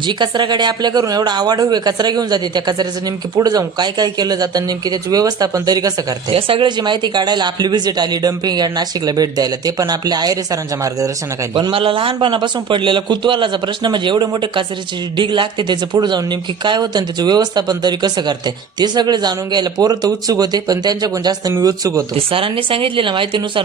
जी कचरा गाडी आपल्या घरून एवढा आवाढव्य कचरा घेऊन जाते, त्या कचऱ्याचं नेमके पुढे जाऊन काय काय केलं जातं, नेमके त्याचं व्यवस्थापन तरी कसं करते, या सगळ्याची माहिती काढायला आपली व्हिजिट आली डम्पिंग यार्ड नाशिकला भेट द्यायला, ते पण आपल्या आयरे सरांच्या मार्गदर्शनाखाली. पण मला लहानपणापासून पडलेला कुतूहलाचा प्रश्न म्हणजे एवढे मोठे कचऱ्याची ढीग लागते, त्याचं पुढे जाऊन नेमकी काय होतं आणि त्याचं व्यवस्थापन तरी कसं करते, ते सगळे जाणून घ्यायला पोरं तर उत्सुक होते, पण त्यांच्याकडून जास्त मी उत्सुक होतो. सरांनी सांगितलेल्या माहितीनुसार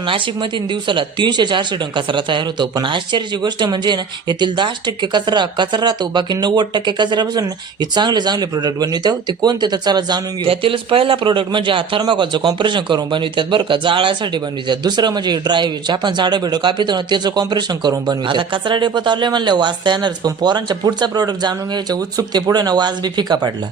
नाशिकमध्ये दिवसाला 300-400 टन कचरा तयार होतो. पण आश्चर्याची गोष्ट म्हणजे यातील 10% कचरा राहतो, बाकी 90% कचऱ्यापासून हे चांगले चांगले प्रोडक्ट बनवितात. ते कोणते तर चला जाणून घेऊ. त्यातीलच पहिला प्रोडक्ट म्हणजे हा थर्माकोलचं कॉम्प्रेशन करून बनवितात बरं का, जाळ्यासाठी बनवितात. दुसरं म्हणजे ड्राय आपण झाडं बिडं कापितो ना, त्याचं कॉम्प्रेशन करून बनवितात. आता कचरा डेपोत आलोय म्हणलं वाचता येणारच, पण पोरांच्या पुढचा प्रोडक्ट जाणून घ्यायच्या उत्सुकते पुढे ना वाज बी फिका पडला.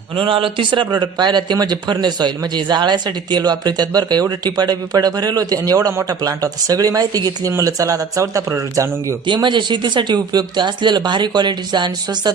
म्हणून आलो तिसरा प्रोडक्ट पाहिला, ते म्हणजे फर्नेस ऑइल. म्हणजे जाळ्यासाठी तेल वापरतात बरं का. एवढे टिपाड्या भरेल होते आणि एवढा मोठा प्लांट होता. सगळी माहिती घेतली, म्हणलं चला आता चौथा प्रोडक्ट जाणून घेऊ. ते म्हणजे शेतीसाठी उपयुक्त असलेलं भारी क्वालिटीचं आणि स्वस्तात